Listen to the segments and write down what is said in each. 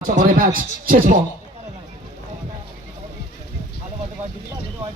Match শেষ বল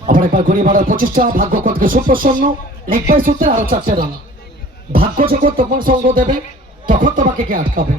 আবার একবার ঘুরিয়ে মারার প্রচেষ্টা। ভাগ্য কতকে সুপ্রসন্ন, লেগ বাই সূত্রে আরো 4টে রান। ভাগ্য যখন তখন সঙ্গ দেবে তখন তোমাকে কে আটকাবে।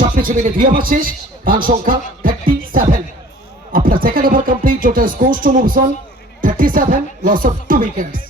সবকিছু মিলে 2 ওভার শেষ, রান সংখ্যা 37। আপনার second over complete, total scores to moves on 37, loss of 2 wickets.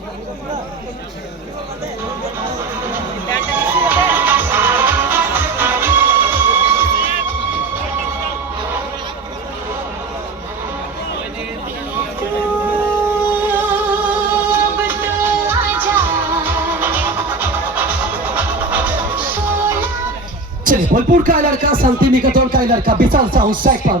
चलिए भोलपुर का लड़का, शांति निकेतन का लड़का विशाल साहू स्ट्राइक पर।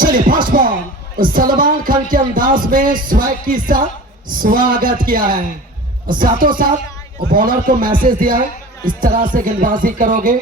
चलिए फर्स्ट बॉल सलमान खान के अंदाज में स्वैग के साथ स्वागत किया है, साथों साथ बॉलर को मैसेज दिया है इस तरह से गेंदबाजी करोगे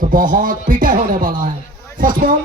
तो बहुत पीटा होने वाला है। First ball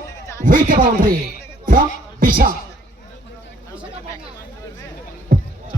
wicket boundary from Vishal.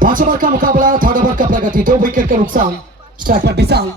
5 over का मुकाबला, 3rd ओवर का प्रगति, 2 विकेट का नुकसान। स्ट्राइक पर विशाल।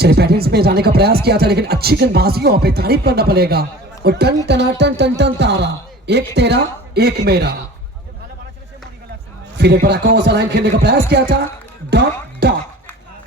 चलिए पैटिंग्स में जाने का प्रयास किया था लेकिन अच्छी गेंदबाजी हो पे तारीफ करना पड़ेगा। और टन टनाटन टन टन तारा, एक तेरा एक मेरा। फिर एक बड़ा कॉस लाइन खेलने का प्रयास किया था, डॉट डॉट,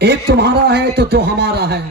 एक तुम्हारा है तो 2 हमारा है।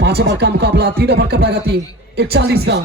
5 ओवर का मुकाबला, 3 ओवर का प्रगति, 41 रन।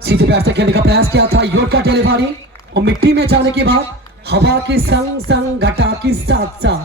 सीधे बैट से खेलने का प्रयास किया था, योर्कर डिलीवरी और मिट्टी में जाने के बाद हवा के संग संग घटा के साथ साथ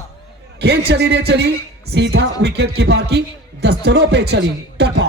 गेंद चली रे चली, सीधा विकेट कीपर की दस्तरों पे चली। टपा,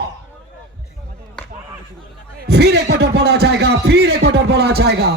फिर एक बॉल बॉल आ जाएगा, फिर एक बॉल बॉल आ जाएगा।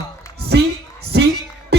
CCP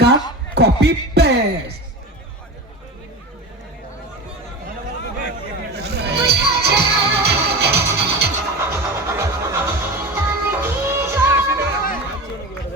का कॉपी पेस्ट।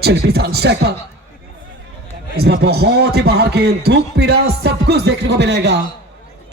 चलिए विशाल स्ट्राइक पर। इस बार बहुत ही बाहर गेंद, धूप पीड़ा, सब कुछ देखने को मिलेगा।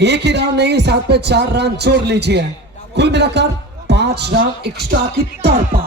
एक ही रन नहीं, साथ में 4 रन जोड़ लीजिए, कुल मिलाकर 5 रन एक्स्ट्रा की तरफा।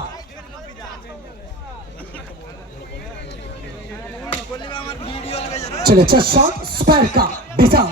चलिए शॉट स्क्वायर का विशाल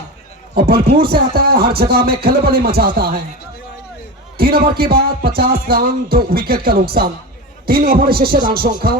और भरपूर से आता है, हर जगह में खलबली मचाता है। 3 ओवर के बाद 50 रन, 2 विकेट का नुकसान। 3 ओवर शेषे রান সংখ্যা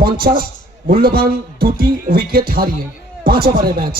50, মূল্যবান 2টি উইকেট হারিয়ে 5 ওভারের ম্যাচ।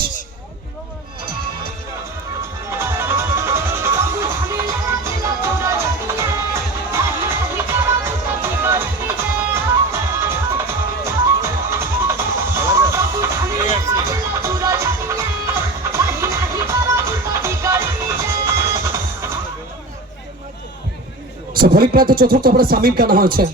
বোলিং প্রান্ত 4র্থ ওভারে সামিম কানা হয়েছে।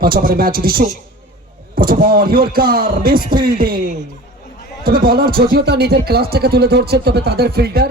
5 ওভারের ম্যাচ। রিশু প্রথম বল, ইয়র্কার, মিস ফিল্ডিং। তবে বলার যদিও তার নিজের ক্লাসটাকে তুলে ধরছে, তবে তাদের ফিল্ডার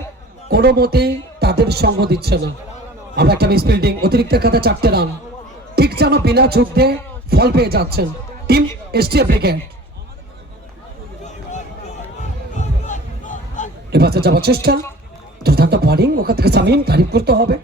কোনো মতেই তাদের সঙ্গ দিচ্ছে না। আমরা একটা মিস ফিল্ডিং, অতিরিক্ত খাতে 4টে রান, ঠিক যেন বিনা যুদ্ধে ফল পেয়ে যাচ্ছেন টিম STF ব্রিগেড। এবার যাওয়ার চেষ্টা, দুর্দান্ত বোলিং, ওখান থেকে সামিম, তারিফ করতে হবে।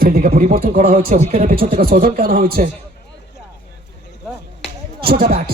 ফিল্ডিংয়ে পরিবর্তন করা হয়েছে, উইকেটের পেছন থেকে সজন কানা হয়েছে। সোজা ব্যাট,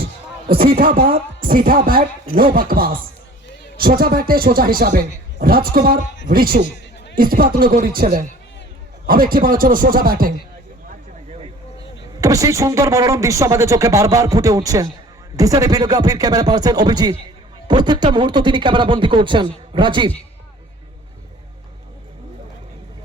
सीधा बैट, नो बकवास। সোজা ব্যাটে সোজা হিসাবে রাজকুমার রিচু ইস্পাত নগরীর ছেলে। আরেকটি বড় চলো সোজা ব্যাটে। তবে সেই সুন্দর মনোরম দৃশ্য আমাদের চোখে বারবার ফুটে উঠছে। দিশারি ভিডিওগ্রাফির ক্যামেরা পার্সন অভিজিৎ, প্রত্যেকটা মুহূর্ত তিনি ক্যামেরা বন্দী করছেন। Rajiv,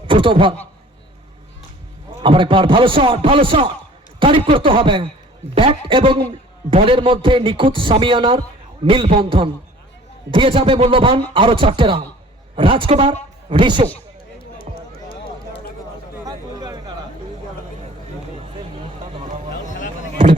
4th over. আবার একবার ভালো শট, তারিফ করতে হবে। ব্যাট এবং বলের মধ্যে নিখুঁত সামিয়ানার মিল বন্ধন দিয়ে যাবে মূল্যবান আরো 4টে রান। রাজকুমার রিশু।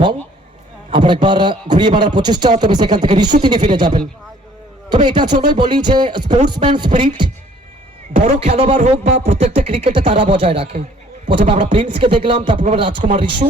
বল আবার একবার ঘুরিয়ে মারার প্রচেষ্টা, তবে সেখান থেকে রিশু তিনি ফিরে যাবেন। তবে এটা জন্যই বলি যে স্পোর্টসম্যান স্পিরিট বড় খেলোয়াড় হোক বা প্রত্যেকটা ক্রিকেটে তারা বজায় রাখে। প্রথমে আমরা প্রিন্সকে দেখলাম, তারপর রাজকুমার রিশু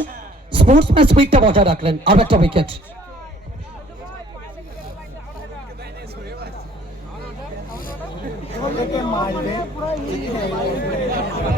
স্পোর্টসম্যান স্পিরিটটা বজায় রাখলেন। আর একটা উইকেট।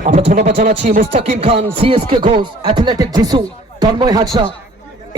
আমরা ধন্যবাদ জানাচ্ছি মুস্তাকিম খান, CSK ঘোষ, অ্যাথলেটিক যিশু, তন্ময় হাজরা,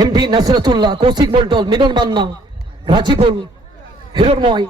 এমডি নাসিরুল্লাহ, কৌশিক মন্ডল, মিনন মান্না, রাজিবুল, হিরণময়,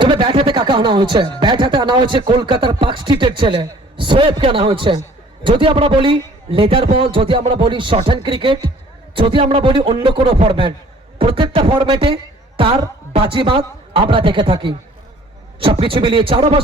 তবে ব্যাট হাতে কাকা আনা হয়েছে, ব্যাট হাতে আনা হয়েছে কলকাতার পার্ক স্ট্রিটের ছেলে সোয়েবকে আনা হয়েছে। যদি আমরা বলি লেদার বল, যদি আমরা বলি শর্ট হ্যান্ড ক্রিকেট, যদি আমরা বলি অন্য কোনো ফরম্যাট, প্রত্যেকটা ফরম্যাটে তার বাজিমাত আমরা দেখে থাকি। সবকিছু মিলিয়ে 4 ওভার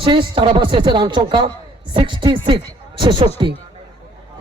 শেষে রান সংখ্যা 66, 66।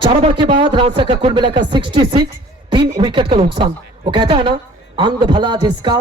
4 ओवर के बाद रन संख्या कुल मिलाकर 66, 3 विकेट का नुकसान। वो कहता है ना, अंग भला जिसका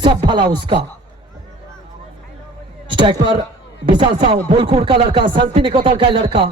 सब भला उसका। स्ट्राइक पर विशाल साहु, बोलकुट का लड़का, शांति निकेतन का लड़का,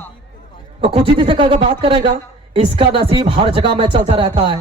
वो कुछ ही से करके बात करेगा। इसका नसीब हर जगह में चलता रहता है।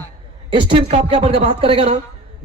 इस टीम कप के ऊपर बात करेगा ना,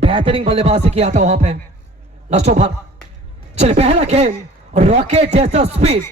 बेहतरीन बल्लेबाजी किया था वहां पे लास्ट ओवर। चल पहला गेम रॉकेट जैसा स्पीड,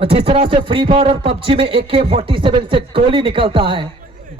और जिस तरह से फ्री फायर और पबजी में AK-47 से गोली निकलता है,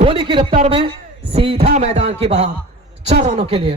गोली की रफ्तार में सीधा मैदान की बाहर 4 रनों के लिए।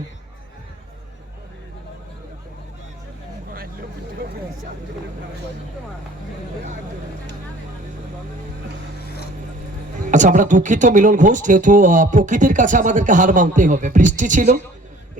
আচ্ছা, আমরা দুঃখিত মিলন ঘোষ, যেহেতু প্রকৃতির কাছে আমাদেরকে হার মানতেই হবে। বৃষ্টি ছিল,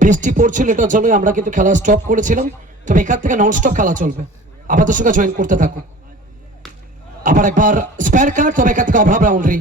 বৃষ্টি পড়ছিল, এটার জন্য আমরা কিন্তু খেলা স্টপ করেছিলাম। তবে এখান থেকে নন স্টপ খেলা চলবে, আমাদের সঙ্গে জয়েন করতে থাকুন। আবার একবার স্পেয়ার কার্ড, তবে এখান থেকে অভাব বাউন্ডারি।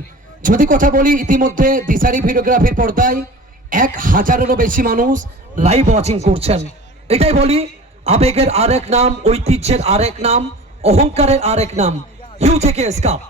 যদি কথা বলি, ইতিমধ্যে দিশারি ভিডিওগ্রাফির পর্দায় 1000-এরও বেশি মানুষ লাইভ ওয়াচিং করছেন। এটাই বলি, আবেগের আরেক নাম, ঐতিহ্যের আরেক নাম, অহংকারের আরেক নাম, হিউ থেকে স্কাপ।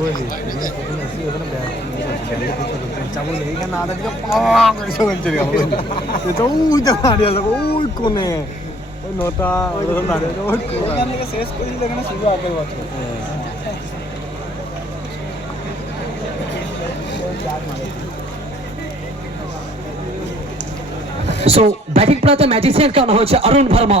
সো ব্যাটিং প্রাতে ম্যাজিসিয়ান কে আনা হয়েছে Arun Varma.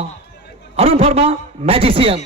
Arun Varma magician.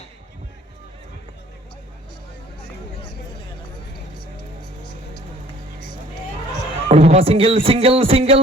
Single single single,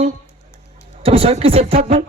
তবে শোয়েব কি সেফ থাকবেন,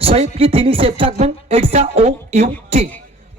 শোয়েব কি তিনি সেফ থাকবেন। XOUT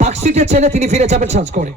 পার্ক স্ট্রিটের ছেলে, তিনি ফিরে যাবেন চান্স করে।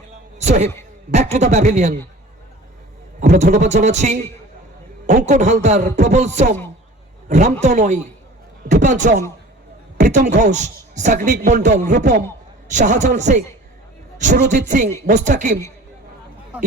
Shoaib back to the pavilion. আমরা ধন্যবাদ জানাচ্ছি অঙ্কন হালদার, প্রবল সোম, রামতনয়, দীপাঞ্জন, প্রীতম ঘোষ, সাগনিক মন্ডল, রূপম, শাহজাহান শেখ, সুরজিৎ সিং, মোস্তাকিম।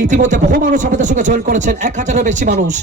ইতিমধ্যে বহু মানুষ আমাদের সঙ্গে জয়েন করেছেন, 1000-এরও বেশি মানুষ।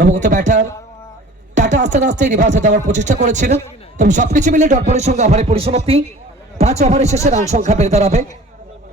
নবগত ব্যাটার টাটা আস্তে আস্তে রিভার্সে দেওয়ার প্রচেষ্টা করেছিল, তবে সবকিছু মিলে ডট বলের সঙ্গে ওভারের পরিসমাপ্তি। 5 ওভারের শেষে রান সংখ্যা বেড়ে দাঁড়াবে